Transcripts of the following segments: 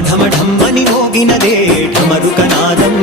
ఢమ ఢమ్మని మోగినదే ఢమరుకనాదం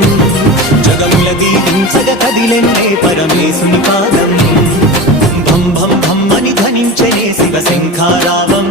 జగముల దీవించగ కదిలెన్నే పరమేశుని పాదం భం భం భమ్మని ధ్వనించనే శివ శంఖారావం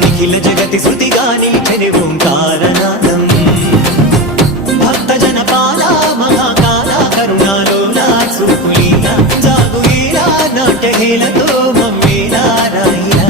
నిఖిల జగతి శృతిగా నిలిచెని ఓంకారనాదం భక్తజన పాల మహాకాల కరుణాలోలా చూపులీలా జాగులీలా నాట్యహేలతో మమ్మేలా రాయిలా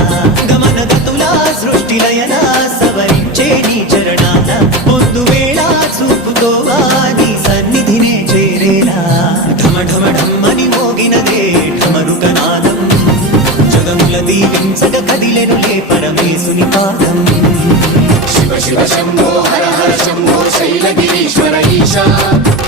గమన గతులా సృష్టిలయలా సవరించే నీ చరణాల పొందు వేళ చూపుకోవా నీ సన్నిధినే చేరేలా ఢమ ఢమ ఢమ్మని మోగినదే ఢమరుకనాదం జగముల దీవించగ కదిలెనులే పరమేశుని పాదం శివ శివ శంభో హర హర శంభో శైలగిరీశ్వర ఈశా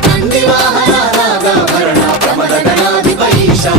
నందివాహన నాగాభరణ ప్రమద గణాధిప ఈశా